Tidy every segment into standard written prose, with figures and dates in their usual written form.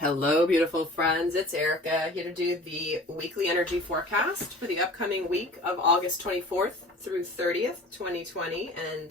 Hello, beautiful friends. It's Erika here to do the weekly energy forecast for the upcoming week of August 24th through 30th, 2020. And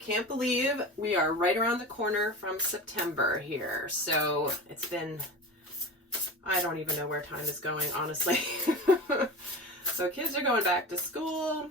can't believe we are right around the corner from September here. So it's been, I don't even know where time is going, honestly. So kids are going back to school.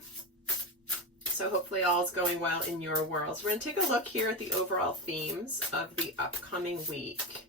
So hopefully all's going well in your world. So we're going to take a look here at the overall themes of the upcoming week.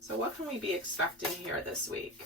So what can we be expecting here this week?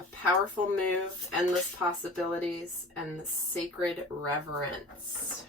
A powerful move, endless possibilities, and the sacred reverence.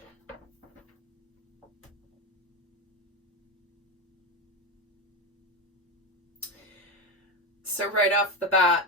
So right off the bat,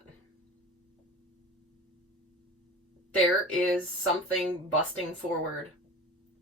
there is something busting forward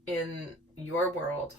in your world,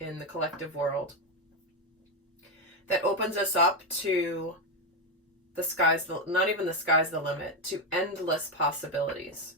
in the collective world, that opens us up to not even the sky's the limit, to endless possibilities.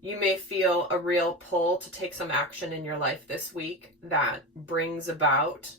You may feel a real pull to take some action in your life this week that brings about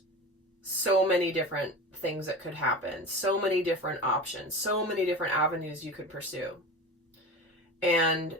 so many different things that could happen, so many different options, so many different avenues you could pursue. And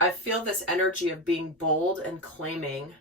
I feel this energy of being bold and claiming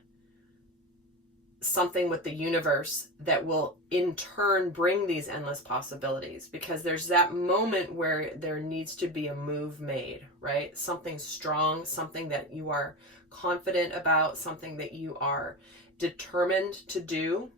something with the universe that will in turn bring these endless possibilities, because there's that moment where there needs to be a move made, right? Something strong, something that you are confident about, something that you are determined to do,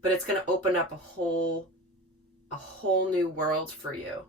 but it's going to open up a whole new world for you.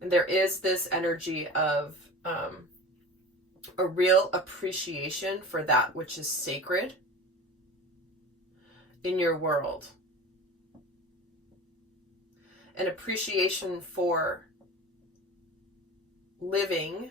And there is this energy of a real appreciation for that which is sacred in your world. An appreciation for living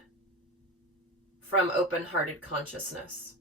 from open-hearted consciousness.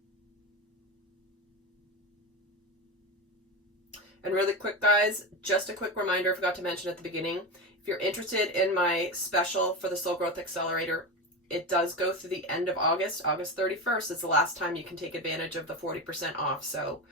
And really quick, guys, just a quick reminder, I forgot to mention at the beginning, if you're interested in my special for the Soul Growth Accelerator, it does go through the end of August. August 31st is the last time you can take advantage of the 40% off. So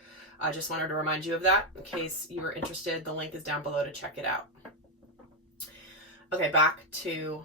I just wanted to remind you of that in case you were interested. The link is down below to check it out. Okay, back to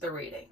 the reading.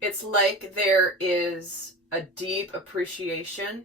It's like there is a deep appreciation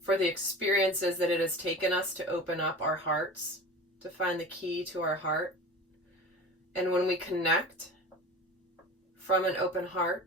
for the experiences that it has taken us to open up our hearts, to find the key to our heart. And when we connect from an open heart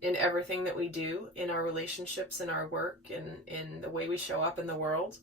in everything that we do, in our relationships, in our work, in the way we show up in the world,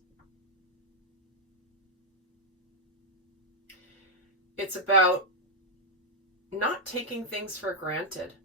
it's about not taking things for granted.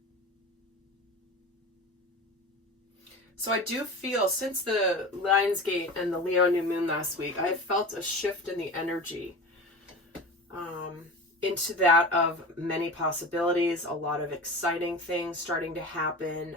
So I do feel, since the Lionsgate and the Leo new moon last week, I've felt a shift in the energy into that of many possibilities, a lot of exciting things starting to happen.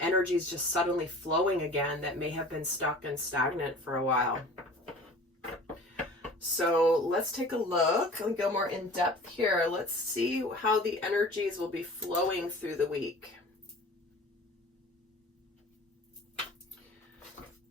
Energies just suddenly flowing again that may have been stuck and stagnant for a while. So let's take a look. Let me go more in depth here. Let's see how the energies will be flowing through the week.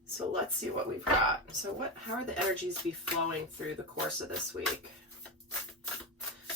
So let's see what we've got. So how are the energies be flowing through the course of this week?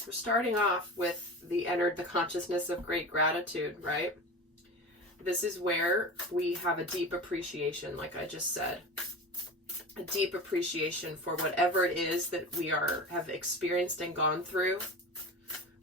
We're starting off with the consciousness of great gratitude, right? This is where we have a deep appreciation, like I just said. A deep appreciation for whatever it is that we have experienced and gone through.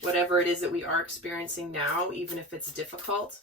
Whatever it is that we are experiencing now, even if it's difficult.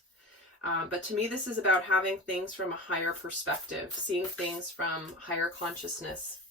But to me, this is about having things from a higher perspective, seeing things from higher consciousness.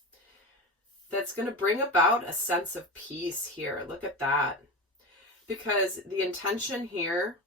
That's going to bring about a sense of peace here. Look at that. Because the intention here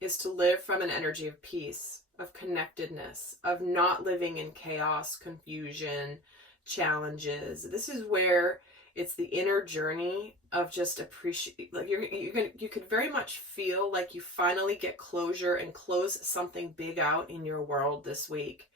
is to live from an energy of peace, of connectedness, of not living in chaos, confusion, challenges. This is where it's the inner journey of just appreciate. Like you could very much feel like you finally get closure and close something big out in your world this week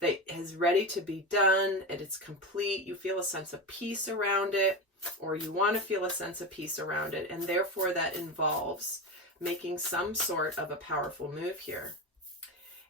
that is ready to be done, and it's complete. You feel a sense of peace around it, or you want to feel a sense of peace around it, and therefore that involves making some sort of a powerful move here.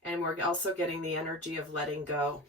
And we're also getting the energy of letting go.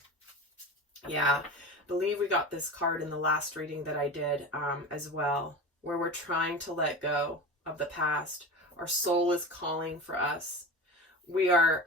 Yeah, I believe we got this card in the last reading that I did as well, where we're trying to let go of the past. Our soul is calling for us. We are,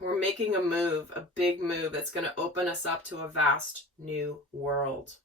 we're making a move, a big move that's going to open us up to a vast new world.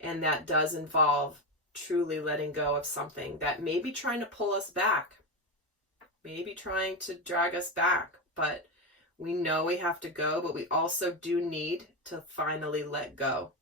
And that does involve truly letting go of something that may be trying to pull us back, maybe trying to drag us back, but we know we have to go, but we also do need to finally let go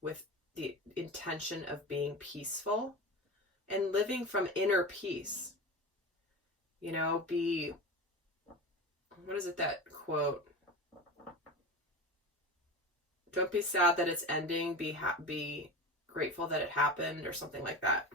with the intention of being peaceful and living from inner peace. You know, what is it, that quote? Don't be sad that it's ending, be grateful that it happened, or something like that.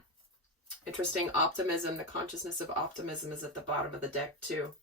Interesting. Optimism, the consciousness of optimism is at the bottom of the deck too.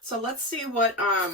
So let's see what, now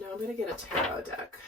I'm going to get a tarot deck.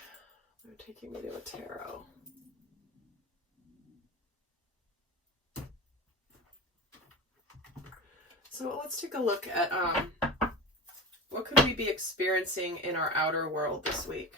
They're taking me to a tarot. So let's take a look at, what could we be experiencing in our outer world this week?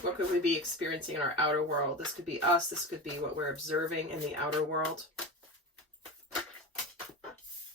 What could we be experiencing in our outer world? This could be us. This could be what we're observing in the outer world.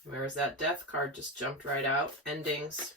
Where's that death card? Just jumped right out. Endings.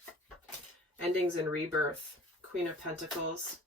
Endings and rebirth. Queen of Pentacles.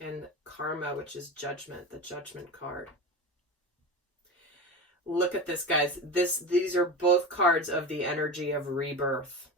And karma, which is judgment. The judgment card. Look at this, guys. These are both cards of the energy of rebirth.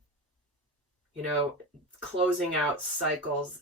You know, closing out cycles,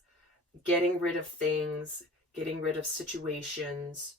getting rid of things, getting rid of situations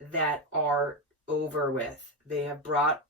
that are over with. They have brought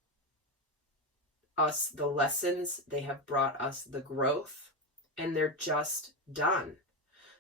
us the lessons. They have brought us the growth, and they're just done.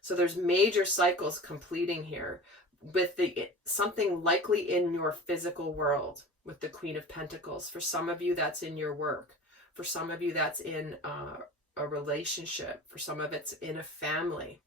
So there's major cycles completing here with something likely in your physical world with the Queen of Pentacles. For some of you, that's in your work. For some of you, that's in a relationship. For some of it's in a family.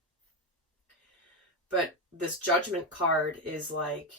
But this Judgment card is like,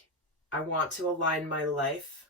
I want to align my life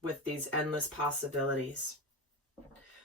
with these endless possibilities.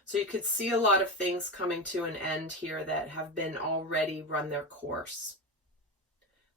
So you could see a lot of things coming to an end here that have been already run their course.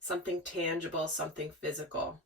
Something tangible, something physical.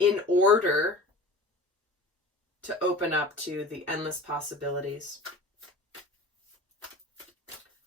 In order to open up to the endless possibilities.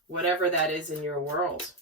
Whatever that is in your world.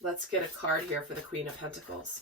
Let's get a card here for the Queen of Pentacles.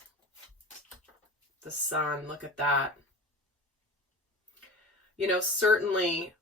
The Sun, look at that. You know, certainly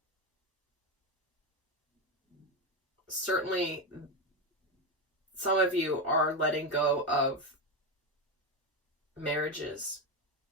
some of you are letting go of marriages,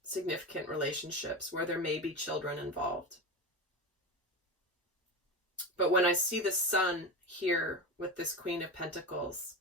significant relationships where there may be children involved. But when I see the Sun here with this Queen of Pentacles,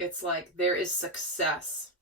it's like there is success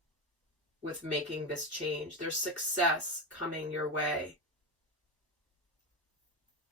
with making this change. There's success coming your way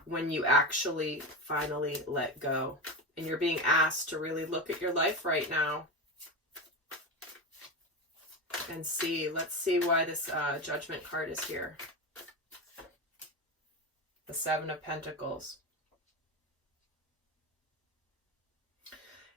when you actually finally let go. And you're being asked to really look at your life right now and see. Let's see why this Judgment card is here. The Seven of Pentacles.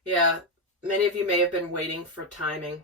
Yeah, many of you may have been waiting for timing,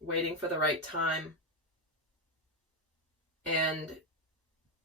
waiting for the right time. And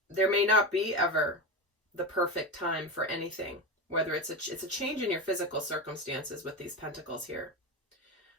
there may not be ever the perfect time for anything, whether it's a change in your physical circumstances with these pentacles here.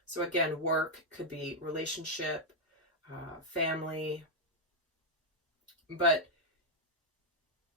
So again, work, could be relationship, family. But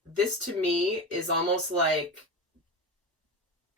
this to me is almost like,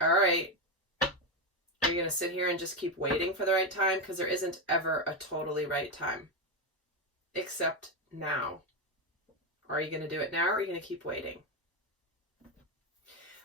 all right, are you going to sit here and just keep waiting for the right time? Because there isn't ever a totally right time, except now. Are you going to do it now, or are you going to keep waiting?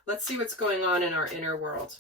Let's see what's going on in our inner world.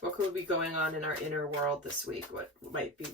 What could be going on in our inner world this week? What might be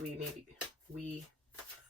we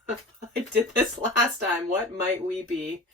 I did this last time. What might we be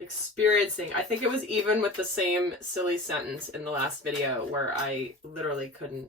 Experiencing. I think it was even with the same silly sentence in the last video where I literally couldn't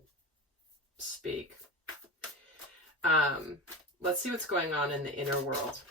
speak. Let's see what's going on in the inner world.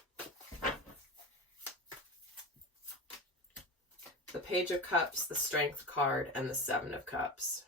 The Page of Cups, the Strength card, and the Seven of Cups.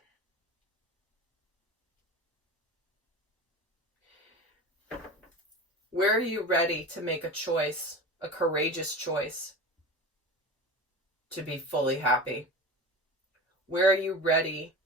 Where are you ready to make a choice, a courageous choice, to be fully happy? Where are you ready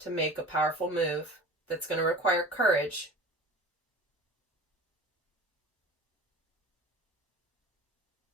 to make a powerful move that's going to require courage?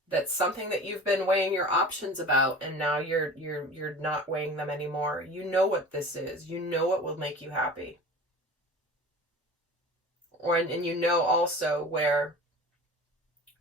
That's something that you've been weighing your options about, and now you're not weighing them anymore. You know what this is. You know what will make you happy. And you know also where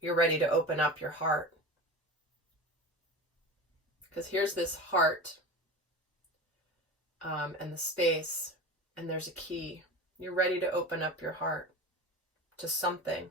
you're ready to open up your heart. Because here's this heart and the space, and there's a key. You're ready to open up your heart to something.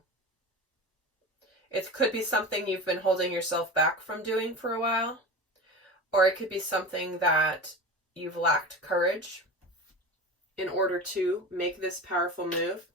It could be something you've been holding yourself back from doing for a while, or it could be something that you've lacked courage in order to make this powerful move.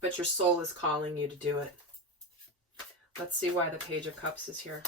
But your soul is calling you to do it. Let's see why the Page of Cups is here.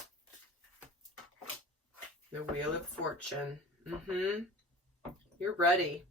The Wheel of Fortune. You're ready.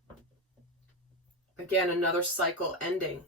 Again, another cycle ending.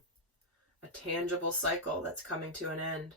A tangible cycle that's coming to an end.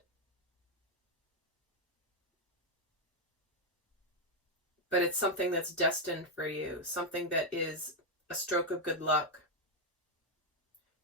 But it's something that's destined for you. Something that is a stroke of good luck.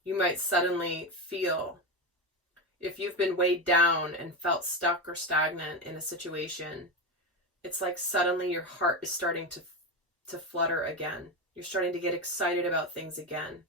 You might suddenly feel, if you've been weighed down and felt stuck or stagnant in a situation, it's like suddenly your heart is starting to flutter again. You're starting to get excited about things again.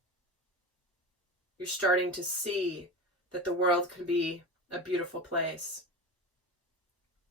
You're starting to see that the world can be a beautiful place.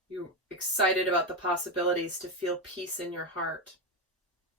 You're excited about the possibilities to feel peace in your heart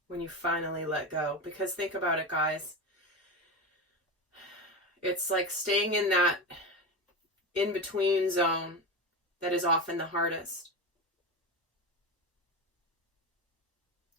when you finally let go. Because think about it, guys. It's like staying in that in-between zone that is often the hardest.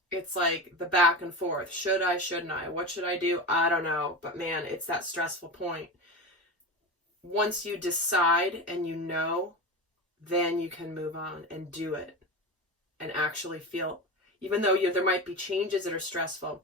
It's like the back and forth. Should I, shouldn't I? What should I do? I don't know. But man, it's that stressful point. Once you decide and you know, then you can move on and do it and actually feel, even though there might be changes that are stressful,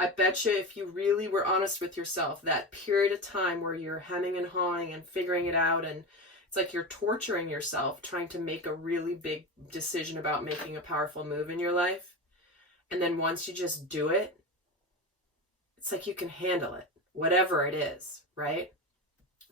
I bet you if you really were honest with yourself, that period of time where you're hemming and hawing and figuring it out, and it's like you're torturing yourself trying to make a really big decision about making a powerful move in your life. And then once you just do it, it's like you can handle it, whatever it is, right?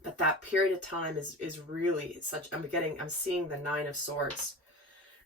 But that period of time is really such, I'm seeing the Nine of Swords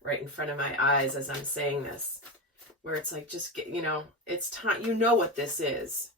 right in front of my eyes as I'm saying this, where it's like, just get, it's time, you know what this is.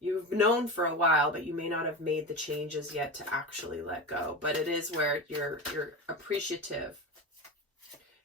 You've known for a while, but you may not have made the changes yet to actually let go. But it is where you're appreciative.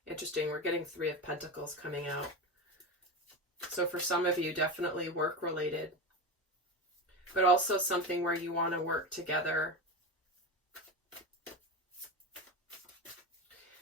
Interesting, we're getting Three of Pentacles coming out. So for some of you, definitely work related, but also something where you want to work together.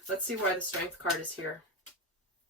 Let's see why the Strength card is here.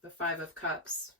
The Five of Cups.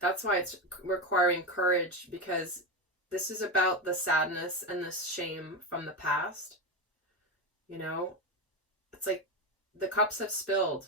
That's why it's requiring courage, because this is about the sadness and the shame from the past. It's like the cups have spilled.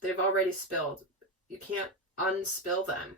They've already spilled. You can't unspill them.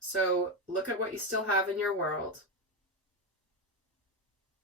So look at what you still have in your world.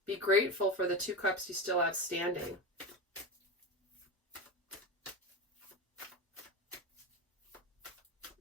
Be grateful for the two cups you still have standing.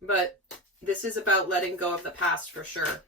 But this is about letting go of the past for sure.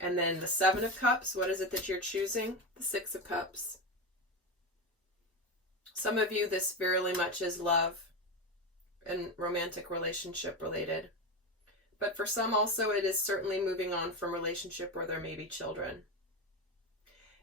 And then the Seven of Cups, what is it that you're choosing? The Six of Cups. Some of you, this very much is love and romantic relationship related. But for some also, it is certainly moving on from relationship where there may be children.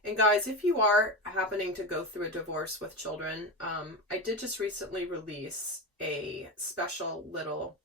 And guys, if you are happening to go through a divorce with children, I did just recently release a special little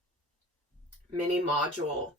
mini module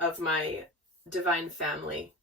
of my Divine Family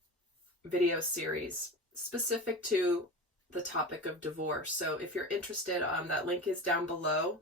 video series specific to the topic of divorce. So if you're interested, that link is down below.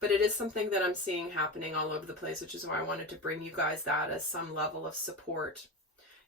But it is something that I'm seeing happening all over the place, which is why I wanted to bring you guys that as some level of support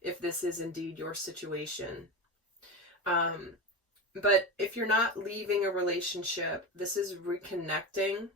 if this is indeed your situation. But if you're not leaving a relationship, this is reconnecting.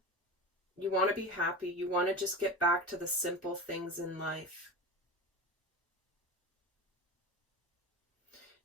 You want to be happy. You want to just get back to the simple things in life.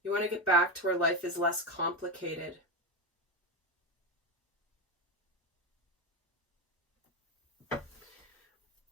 You want to get back to where life is less complicated.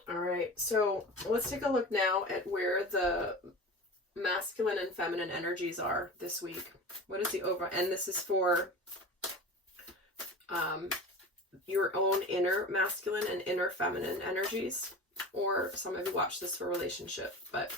All right, so let's take a look now at where the masculine and feminine energies are this week. What is the overall? And this is for your own inner masculine and inner feminine energies, or some of you watch this for relationship. But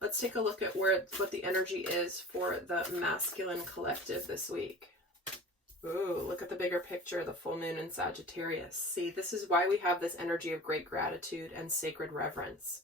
let's take a look at what the energy is for the masculine collective this week. Ooh, look at the bigger picture, the full moon in Sagittarius. See, this is why we have this energy of great gratitude and sacred reverence.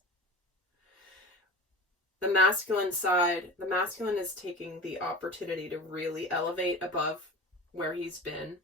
The masculine side, the masculine is taking the opportunity to really elevate above where he's been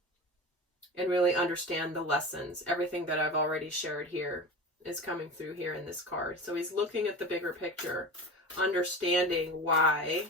and really understand the lessons. Everything that I've already shared here is coming through here in this card. So he's looking at the bigger picture, understanding why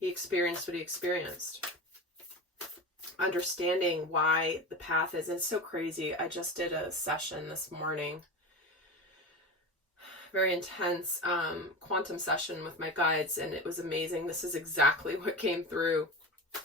he experienced what he experienced. Understanding why the path is. And it's so crazy. I just did a session this morning. Very intense quantum session with my guides, and it was amazing. This is exactly what came through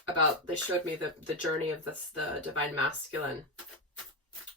about, they showed me the journey of the divine masculine,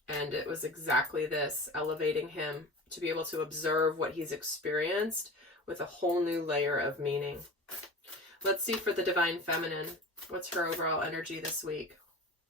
and it was exactly this, elevating him to be able to observe what he's experienced with a whole new layer of meaning. Let's see for the divine feminine, what's her overall energy this week?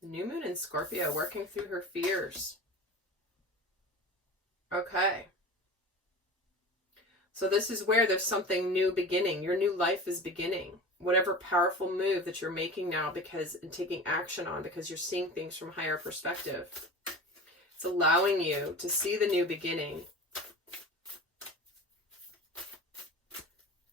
New moon in Scorpio, working through her fears. Okay. So this is where there's something new beginning. Your new life is beginning. Whatever powerful move that you're making now and taking action on because you're seeing things from a higher perspective. It's allowing you to see the new beginning.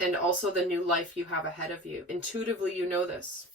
And also the new life you have ahead of you. Intuitively, you know this.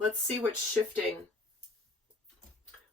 Let's see what's shifting.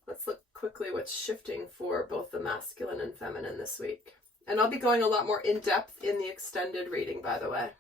Let's look quickly what's shifting for both the masculine and feminine this week. And I'll be going a lot more in depth in the extended reading, by the way.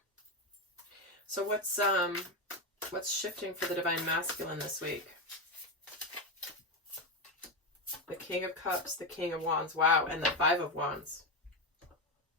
So what's shifting for the divine masculine this week? The King of Cups, the King of Wands. Wow, and the Five of Wands.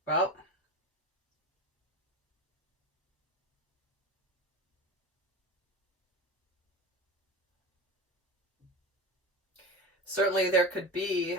Well, certainly there could be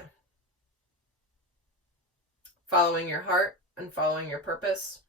following your heart and following your purpose.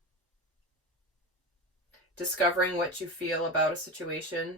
Discovering what you feel about a situation.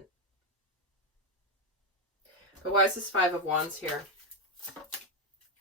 But why is this Five of Wands here?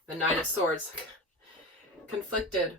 The Nine of Swords. Conflicted.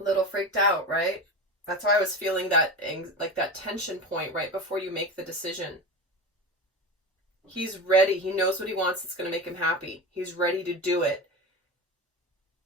A little freaked out, right? That's why I was feeling that, like that tension point right before you make the decision. He's ready. He knows what he wants. It's going to make him happy. He's ready to do it.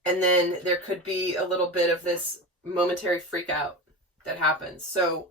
And then there could be a little bit of this momentary freak out that happens. So,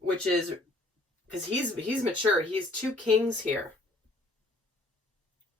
which is, because he's mature. He's two kings here.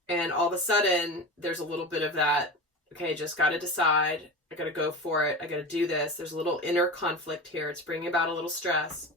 And all of a sudden, there's a little bit of that, okay, just got to decide. I got to go for it. I got to do this. There's a little inner conflict here. It's bringing about a little stress.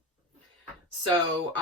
So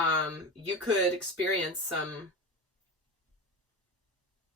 you could experience some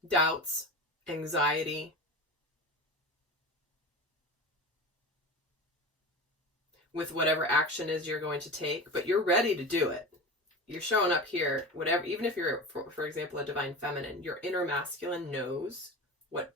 doubts, anxiety, with whatever action is you're going to take, but you're ready to do it. You're showing up here, whatever, even if you're, for example, a divine feminine, your inner masculine knows what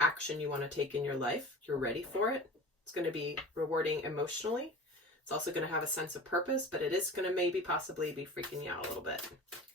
action you want to take in your life. You're ready for it. It's going to be rewarding emotionally. It's also going to have a sense of purpose, but it is going to maybe possibly be freaking you out a little bit,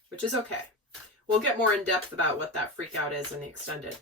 which is okay. We'll get more in depth about what that freak out is in the extended.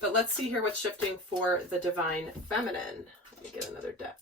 But let's see here what's shifting for the divine feminine. Let me get another deck.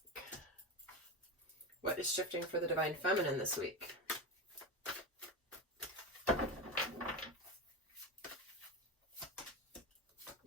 What is shifting for the divine feminine this week?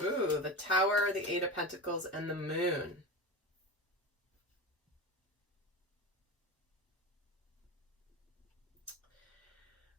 Ooh, the Tower, the Eight of Pentacles, and the Moon.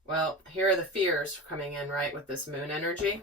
Well, here are the fears coming in, right, with this moon energy.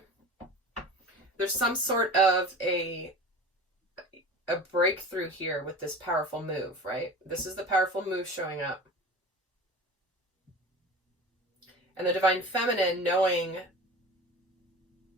There's some sort of a breakthrough here with this powerful move, right? This is the powerful move showing up. And the divine feminine knowing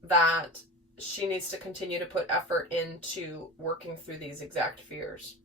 that she needs to continue to put effort into working through these exact fears,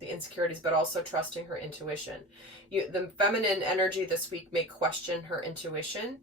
the insecurities, but also trusting her intuition. The feminine energy this week may question her intuition.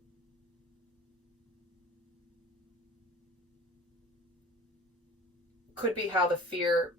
Could be how the fear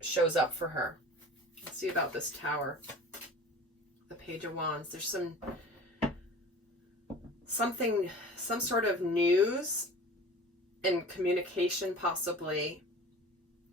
shows up for her. Let's see about this Tower. The Page of Wands. There's some sort of news and communication possibly,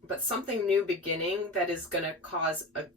but something new beginning that is going to cause a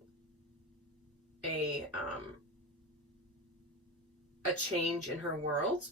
change in her world.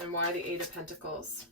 And why the Eight of Pentacles?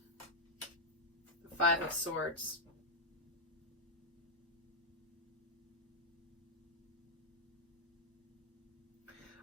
The Five of Swords.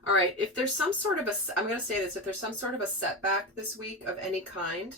All right, if there's some sort of I'm going to say this, if there's some sort of a setback this week of any kind,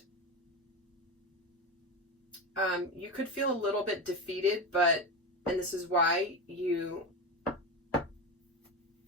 you could feel a little bit defeated, and this is why you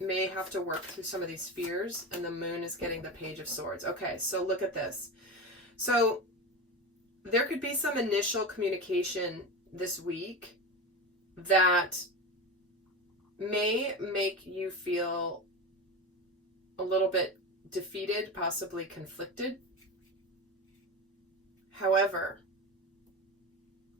may have to work through some of these fears, and the moon is getting the Page of Swords. Okay, so look at this. So there could be some initial communication this week that may make you feel a little bit defeated, possibly conflicted. However,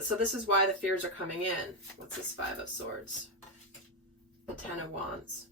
so this is why the fears are coming in. What's this Five of Swords? The Ten of Wands.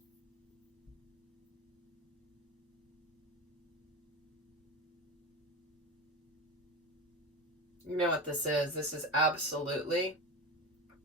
You know what this is. This is absolutely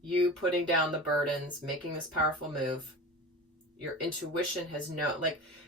you putting down the burdens, making this powerful move. Your intuition has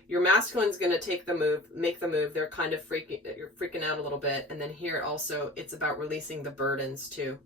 your masculine's going to take the move, make the move. They're kind of you're freaking out a little bit. And then here also, it's about releasing the burdens too.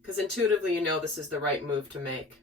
Because intuitively, you know this is the right move to make.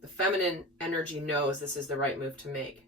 The feminine energy knows this is the right move to make.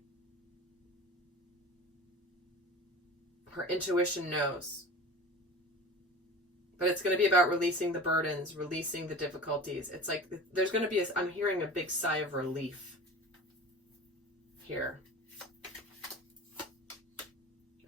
Her intuition knows. But it's going to be about releasing the burdens, releasing the difficulties. It's like there's going to be I'm hearing a big sigh of relief here.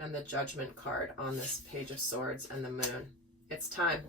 And the Judgment card on this Page of Swords and the moon. It's time.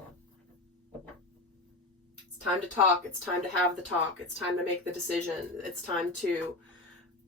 It's time to talk. It's time to have the talk. It's time to make the decision. It's time to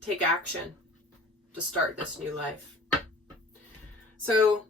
take action to start this new life. So,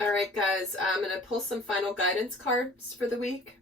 all right, guys, I'm going to pull some final guidance cards for the week.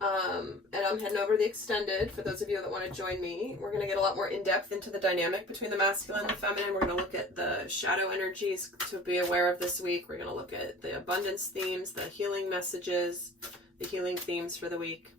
And I'm heading over to the extended for those of you that want to join me. We're going to get a lot more in-depth into the dynamic between the masculine and the feminine. We're going to look at the shadow energies to be aware of this week. We're going to look at the abundance themes, the healing messages, the healing themes for the week.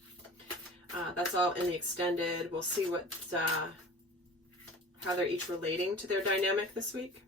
That's all in the extended. We'll see how they're each relating to their dynamic this week.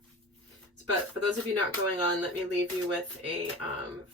But for those of you not going on, let me leave you with a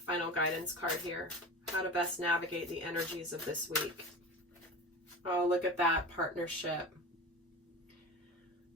final guidance card here. How to best navigate the energies of this week. Oh, look at that partnership.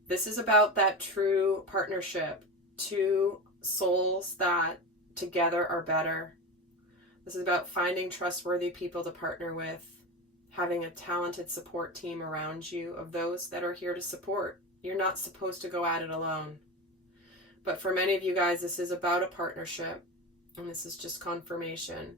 This is about that true partnership. Two souls that together are better. This is about finding trustworthy people to partner with. Having a talented support team around you of those that are here to support. You're not supposed to go at it alone. But for many of you guys, this is about a partnership. And this is just confirmation.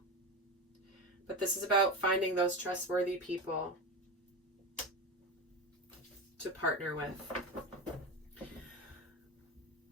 But this is about finding those trustworthy people to partner with.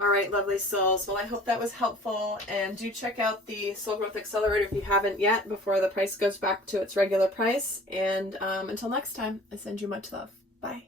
All right, lovely souls. Well, I hope that was helpful. And do check out the Soul Growth Accelerator if you haven't yet before the price goes back to its regular price. And until next time, I send you much love. Bye.